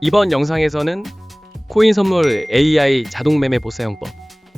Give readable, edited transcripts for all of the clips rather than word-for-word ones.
이번 영상에서는 코인 선물 AI 자동 매매 보사용법,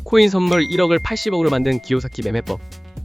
코인 선물 1억을 80억으로 만든 기요사키 매매법,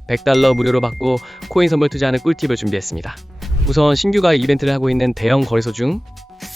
100달러 무료로 받고 코인 선물 투자하는 꿀팁을 준비했습니다. 우선 신규 가입 이벤트를 하고 있는 대형 거래소 중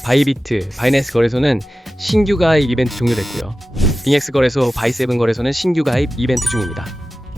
바이비트, 바이낸스 거래소는 신규 가입 이벤트 종료됐고요. 빙엑스 거래소, 바이세븐 거래소는 신규 가입 이벤트 중입니다.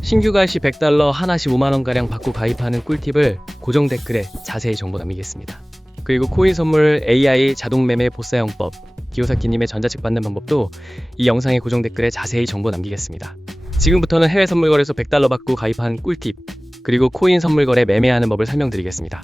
신규 가입 시 100달러 하나씩 5만원가량 받고 가입하는 꿀팁을 고정 댓글에 자세히 정보 남기겠습니다. 그리고 코인 선물 AI 자동 매매 보사용법, 기요사키님의 전자책 받는 방법도 이 영상의 고정 댓글에 자세히 정보 남기겠습니다. 지금부터는 해외 선물 거래소 100달러 받고 가입한 꿀팁, 그리고 코인 선물 거래 매매하는 법을 설명드리겠습니다.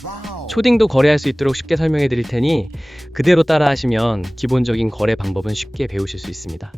초딩도 거래할 수 있도록 쉽게 설명해 드릴 테니 그대로 따라 하시면 기본적인 거래 방법은 쉽게 배우실 수 있습니다.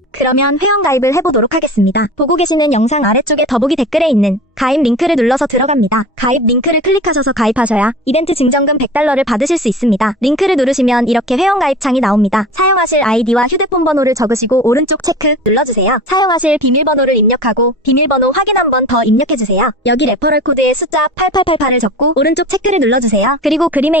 그러면 회원가입을 해보도록 하겠습니다. 보고 계시는 영상 아래쪽에 더보기 댓글에 있는 가입 링크를 눌러서 들어갑니다. 가입 링크를 클릭하셔서 가입하셔야 이벤트 증정금 100달러를 받으실 수 있습니다. 링크를 누르시면 이렇게 회원가입 창이 나옵니다. 사용하실 아이디와 휴대폰 번호를 적으시고 오른쪽 체크 눌러주세요. 사용하실 비밀번호를 입력하고 비밀번호 확인 한 번 더 입력해주세요. 여기 레퍼럴 코드에 숫자 8888을 적고 오른쪽 체크를 눌러주세요. 그리고 그림에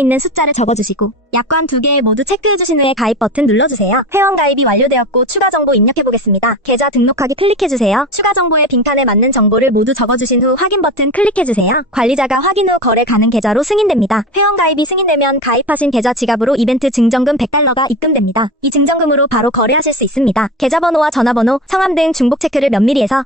있는 숫자를 적어주시고 약관 2개 모두 체크해주신 후에 가입 버튼 눌러주세요. 회원가입이 완료되었고 추가 정보 입력해보겠습니다. 계좌 등록하기 클릭해주세요. 추가 정보의 빈칸에 맞는 정보를 모두 적어주신 후 확인 버튼 클릭해주세요. 관리자가 확인 후 거래 가능 계좌로 승인됩니다. 회원가입이 승인되면 가입하신 계좌 지갑으로 이벤트 증정금 100달러가 입금됩니다. 이 증정금으로 바로 거래하실 수 있습니다. 계좌번호와 전화번호, 성함 등 중복 체크를 면밀히 해서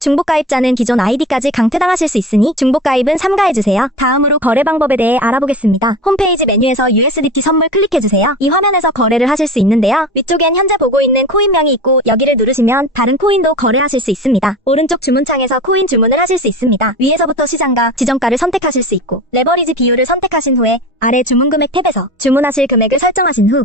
중복가입자는 기존 아이디까지 강퇴당하실 수 있으니 중복가입은 삼가해주세요. 다음으로 거래 방법에 대해 알아보겠습니다. 홈페이지 메뉴에서 USDT 선물 클릭해주세요. 이 화면에서 거래를 하실 수 있는데요. 위쪽엔 현재 보고 있는 코인명이 있고 여기를 누르시면 다른 코인도 거래하실 수 있습니다. 오른쪽 주문창에서 코인 주문을 하실 수 있습니다. 위에서부터 시장가, 지정가를 선택하실 수 있고 레버리지 비율을 선택하신 후에 아래 주문금액 탭에서 주문하실 금액을 설정하신 후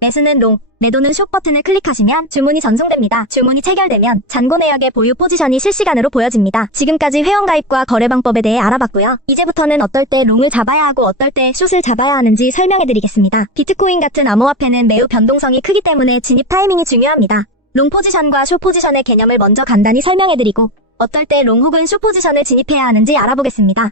매수는 롱, 매도는 숏 버튼을 클릭하시면 주문이 전송됩니다. 주문이 체결되면 잔고 내역의 보유 포지션이 실시간으로 보여집니다. 지금까지 회원가입과 거래 방법에 대해 알아봤고요. 이제부터는 어떨 때 롱을 잡아야 하고 어떨 때 숏을 잡아야 하는지 설명해드리겠습니다. 비트코인 같은 암호화폐는 매우 변동성이 크기 때문에 진입 타이밍이 중요합니다. 롱 포지션과 숏 포지션의 개념을 먼저 간단히 설명해드리고 어떨 때 롱 혹은 숏 포지션을 진입해야 하는지 알아보겠습니다.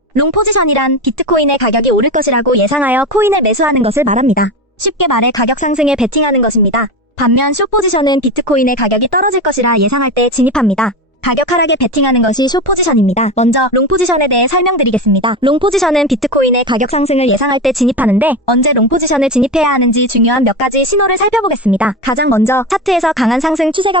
롱 포지션이란 비트코인의 가격이 오를 것이라고 예상하여 코인을 매수하는 것을 말합니다. 쉽게 말해 가격 상승에 베팅하는 것입니다. 반면 숏 포지션은 비트코인의 가격이 떨어질 것이라 예상할 때 진입합니다. 가격 하락에 베팅하는 것이 숏 포지션입니다. 먼저 롱 포지션에 대해 설명드리겠습니다. 롱 포지션은 비트코인의 가격 상승을 예상할 때 진입하는데 언제 롱 포지션을 진입해야 하는지 중요한 몇 가지 신호를 살펴보겠습니다. 가장 먼저 차트에서 강한 상승 추세가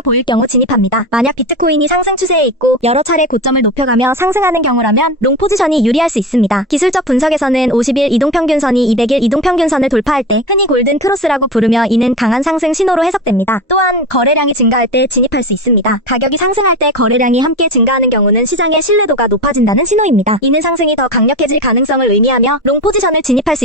보일 경우 진입합니다. 만약 비트코인이 상승 추세에 있고 여러 차례 고점을 높여가며 상승하는 경우라면 롱 포지션이 유리할 수 있습니다. 기술적 분석에서는 50일 이동평균선이 200일 이동평균선을 돌파할 때 흔히 골든 크로스라고 부르며 이는 강한 상승 신호로 해석됩니다. 또한 거래량이 증가할 때 진입할 수 있습니다. 가격이 상승할 때 거래량이 함께 증가하는 경우는 시장의 신뢰도가 높아진다는 신호입니다. 이는 상승이 더 강력해질 가능성을 의미하며 롱 포지션을 진입할 수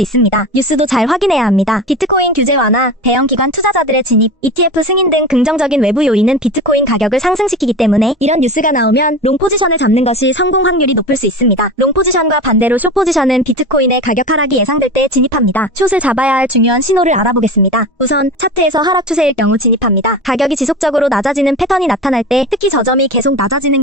있습니다. 뉴스도 잘 확인해야 합니다. 비트코인 규제 완화, 대형 기관 투자자들의 진입, ETF 승인 등 긍정적인 외부 요인은 비트코인 가격을 상승시키기 때문에 이런 뉴스가 나오면 롱 포지션을 잡는 것이 성공 확률이 높을 수 있습니다. 롱 포지션과 반대로 숏 포지션은 비트코인의 가격 하락이 예상될 때 진입합니다. 숏을 잡아야 할 중요한 신호를 알아보겠습니다. 우선 차트에서 하락 추세일 경우 진입합니다. 가격이 지속적으로 낮아지는 패턴이 나타날 때 특히 저점이 계속 낮아지는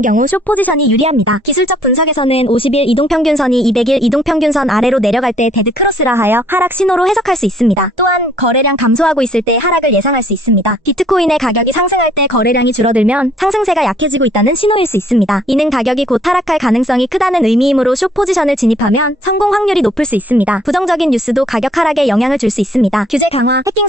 경우 숏 포지션이 유리합니다. 기술적 분석에서는 50일 이동평균선이 200일 이동평균선 아래로 내려갈 때 데드 크로스라 하여 하락 신호로 해석할 수 있습니다. 또한 거래량 감소하고 있을 때 하락을 예상할 수 있습니다. 비트코인의 가격이 상승할 때 거래량이 줄어들면 상승세가 약해지고 있다는 신호일 수 있습니다. 이는 가격이 곧 하락할 가능성이 크다는 의미이므로 숏 포지션을 진입하면 성공 확률이 높을 수 있습니다. 부정적인 뉴스도 가격 하락에 영향을 줄 수 있습니다. 규제 강화, 해킹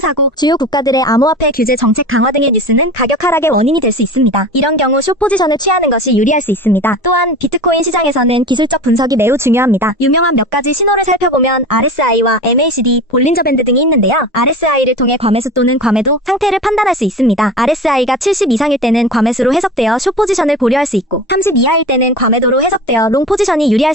사고, 주요 국가들의 암호화폐 규제 정책 강화 등의 뉴스는 가격 하락의 원인이 될 수 있습니다. 이런 경우 숏 포지션을 취하는 것이 유리할 수 있습니다. 또한 비트코인 시장에서는 기술적 분석이 매우 중요합니다. 유명한 몇 가지 신호를 살펴보면 RSI와 MACD, 볼린저 밴드 등이 있는데요. RSI를 통해 과매수 또는 과매도 상태를 판단할 수 있습니다. RSI가 70 이상일 때는 과매수로 해석되어 숏 포지션을 고려할 수 있고 30 이하일 때는 과매도로 해석되어 롱 포지션이 유리할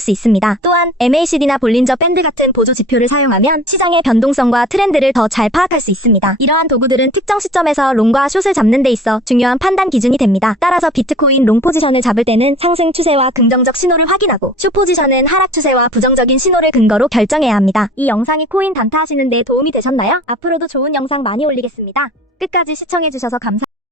수 있습니다. 또한 MACD나 볼린저 밴드 같은 보조 지표를 사용하면 시장의 변동성과 트렌드를 더 잘 파악할 수 있습니다. 이러한 도구들은 특정 시점에서 롱과 숏을 잡는 데 있어 중요한 판단 기준이 됩니다. 따라서 비트코인 롱 포지션을 잡을 때는 상승 추세와 긍정적 신호를 확인하고 숏 포지션은 하락 추세와 부정적인 신호를 근거로 결정해야 합니다. 이 영상이 코인 단타하시는 데 도움이 되셨나요? 앞으로도 좋은 영상 많이 올리겠습니다. 끝까지 시청해주셔서 감사합니다.